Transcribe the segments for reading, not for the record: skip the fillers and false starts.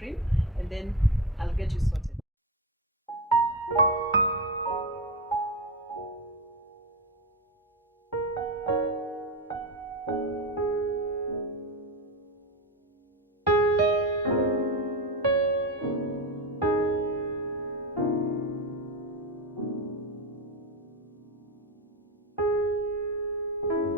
cream, and then I'll get you sorted.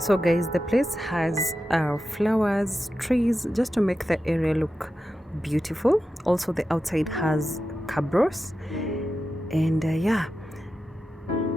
So guys, the place has flowers, trees, just to make the area look beautiful. Also the outside has cabros, and yeah,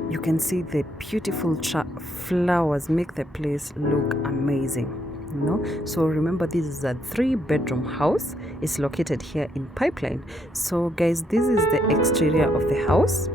you can see the beautiful flowers make the place look amazing, you know. So remember, this is a 3-bedroom house. It's located here in Pipeline. So guys, this is the exterior of the house.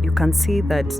You can see that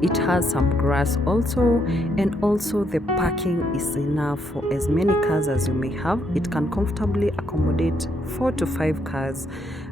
it has some grass also, and also the parking is enough for as many cars as you may have. It can comfortably accommodate 4 to 5 cars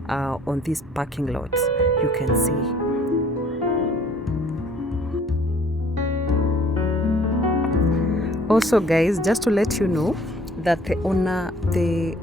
on this parking lot, you can see. Also guys, just to let you know that the owner, the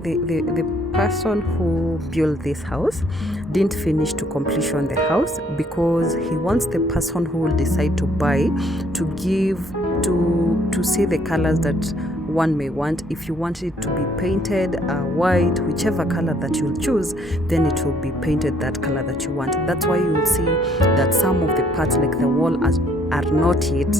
person who built this house didn't finish to completion the house, because he wants the person who will decide to buy to give to see the colors that one may want. If you want it to be painted white, whichever color that you'll choose, then it will be painted that color that you want. That's why you'll see that some of the parts, like the wall, are not yet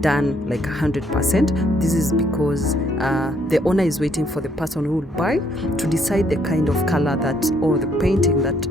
done like 100%. This is because the owner is waiting for the person who will buy to decide the kind of color that, or the painting that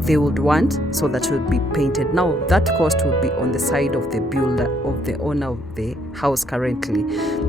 they would want, so that will be painted. Now that cost will be on the side of the builder, of the owner of the house currently.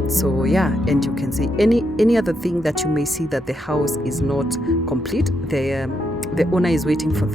So yeah, and you can see any other thing that you may see that the house is not complete, the owner is waiting for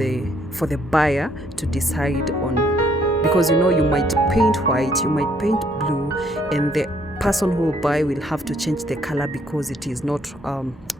the buyer to decide on, because you know, you might paint white, you might paint blue, and the person who will buy will have to change the color because it is not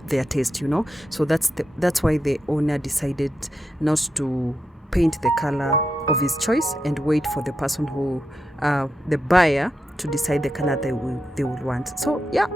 their taste, you know. So that's why the owner decided not to paint the color of his choice and wait for the person who the buyer to decide the color they would want. So yeah,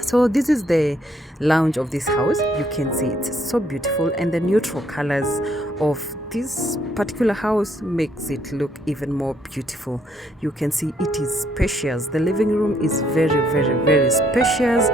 so this is the lounge of this house. You can see it's so beautiful, and the neutral colors of this particular house makes it look even more beautiful. You can see it is spacious. The living room is very, very, very spacious,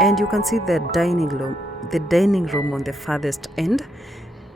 and you can see the dining room on the farthest end,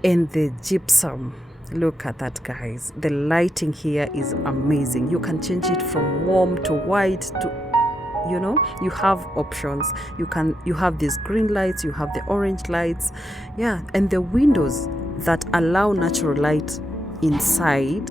and the gypsum. Look at that, guys. The lighting here is amazing. You can change it from warm to white to, you know, you have options. You have these green lights, you have the orange lights, yeah, and the windows that allow natural light inside.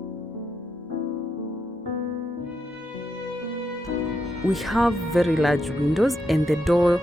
We have very large windows, and the door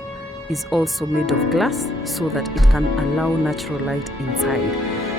is also made of glass so that it can allow natural light inside.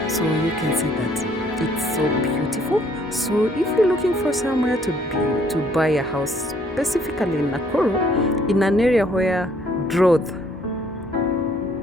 So you can see that it's so beautiful. So if you're looking for somewhere to buy a house, specifically in Nakuru, in an area where growth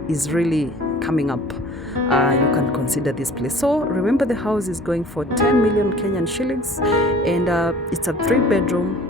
is really coming up, you can consider this place. So remember, the house is going for 10 million Kenyan shillings, and it's a 3-bedroom.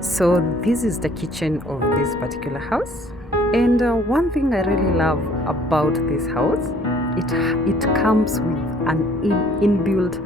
So this is the kitchen of this particular house, and one thing I really love about this house, it comes with an inbuilt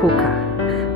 cooker.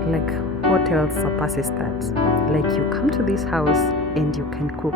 Like, what else surpasses that? Like, you come to this house and you can cook.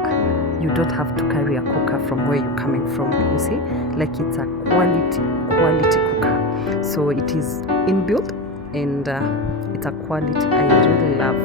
You don't have to carry a cooker from where you're coming from. You see, like, it's a quality cooker. So it is inbuilt, and it's a quality. I really love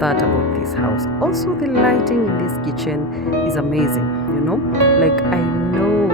that about this house. Also, the lighting in this kitchen is amazing, you know. Like, I know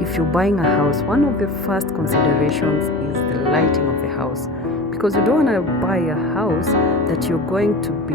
if you're buying a house, one of the first considerations is the lighting of the house, because you don't want to buy a house that you're going to be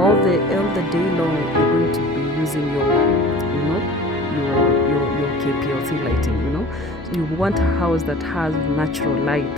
all the day long you're going to be using your KPLC lighting, you know. You want a house that has natural light,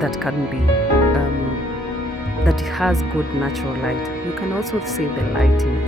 that can be that has good natural light. You can also see the lighting.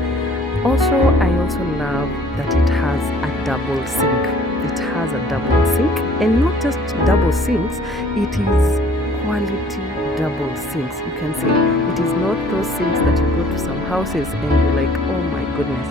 Also, I also love that it has a double sink. The it has a double sink, and not just double sinks, it is quality double sinks. You can see it is not those sinks that you go to some houses and you're like, oh my goodness,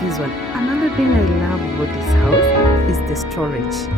this one. Another thing I love about this house is the storage.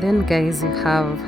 Then guys, you have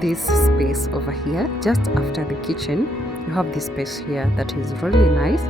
this space over here just after the kitchen. You have this space here that is really nice.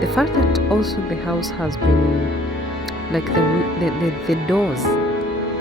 The fact that also the house has been like the doors,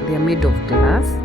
they are made of glass.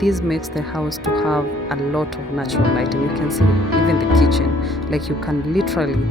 This makes the house to have a lot of natural lighting. You can see even the kitchen, like you can literally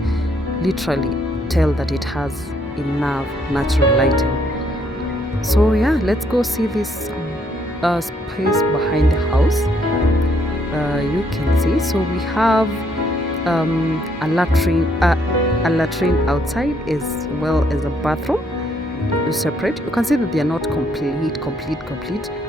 tell that it has enough natural lighting. So yeah, let's go see this space behind the house. You can see, so we have a latrine outside as well as a bathroom separate. You can see that they are not complete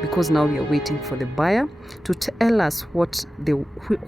because now we are waiting for the buyer to tell us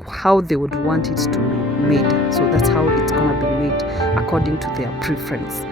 how they would want it to be made. So that's how it's gonna be made according to their preference.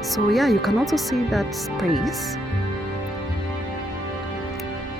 So yeah, you can also see that space.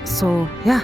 So yeah,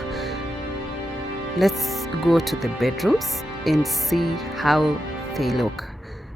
let's go to the bedrooms and see how they look.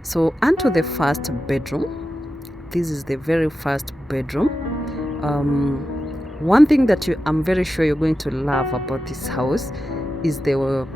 So onto the first bedroom. This is the very first bedroom. One thing that I'm very sure you're going to love about this house is the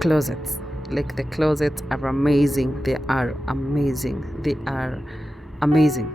closets. Like the closets are amazing. They are amazing.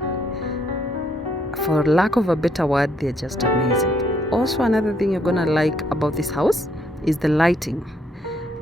For lack of a better word, they're just amazing. Also, another thing you're gonna like about this house is the lighting.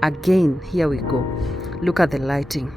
Again, here we go. Look at the lighting.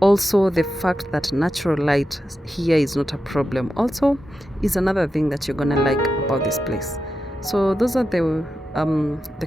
Also, the fact that natural light here is not a problem also is another thing that you're gonna like about this place. So those are the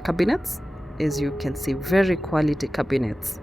cabinets. As you can see, very quality cabinets.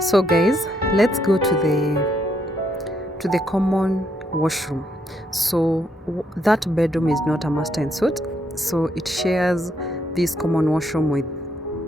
So guys, let's go to the common washroom. So that bedroom is not a master ensuite, so it shares this common washroom with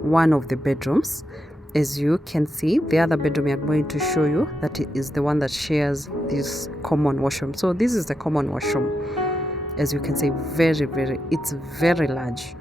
one of the bedrooms. As you can see, the other bedroom I'm going to show you, that is the one that shares this common washroom. So this is the common washroom. As you can see, it's very large.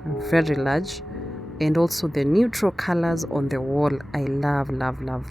And also the neutral colors on the wall, I love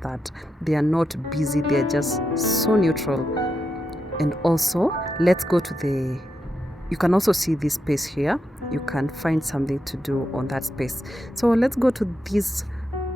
that. They are not busy, they are just so neutral. And also, let's go to you can also see this space here. You can find something to do on that space. So let's go to this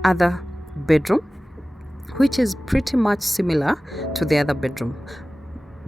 other bedroom, which is pretty much similar to the other bedroom.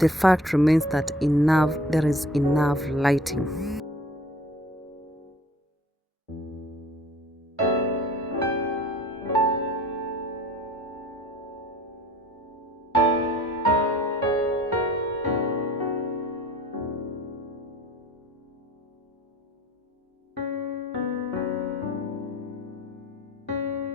The fact remains that there is enough lighting.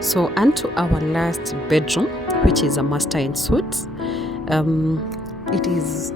So onto our last bedroom, which is a master ensuite. It is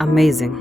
amazing.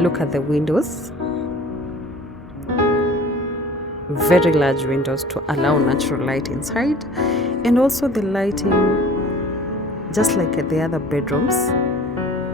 Look at the windows. Very large windows to allow natural light inside, and also the lighting, just like at the other bedrooms,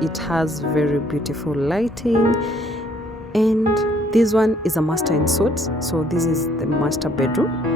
it has very beautiful lighting. And this one is a master ensuite, so this is the master bedroom.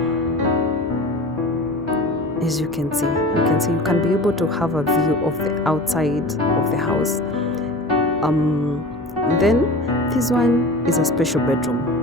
As you can see you can be able to have a view of the outside of the house. Then this one is a special bedroom.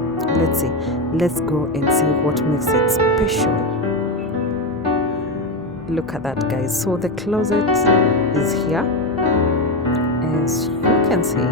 Let's go and see what makes it special. Look at that, guys. So the closet is here, as you can see.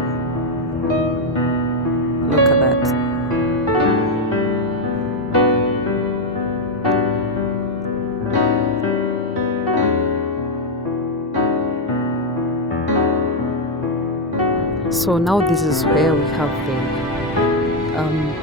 Look at that. So now this is where we have the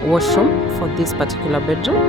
washroom for this particular bedroom.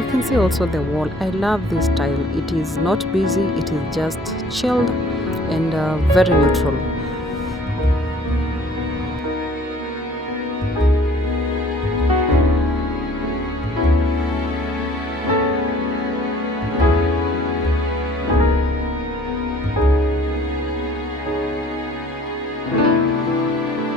You can see also the wall. I love this style. It is not busy, it is just chilled and very neutral.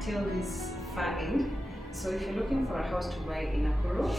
Till this far end. So if you're looking for a house to buy in Nakuru,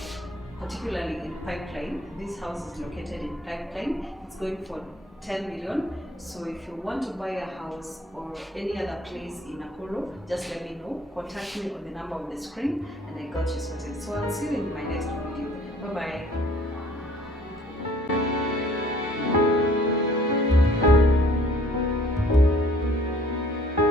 particularly in Pipeline, this house is located in Pipeline. It's going for 10 million. So if you want to buy a house or any other place in Nakuru, just let me know. Contact me on the number on the screen and I got you sorted. So I'll see you in my next video. Bye bye.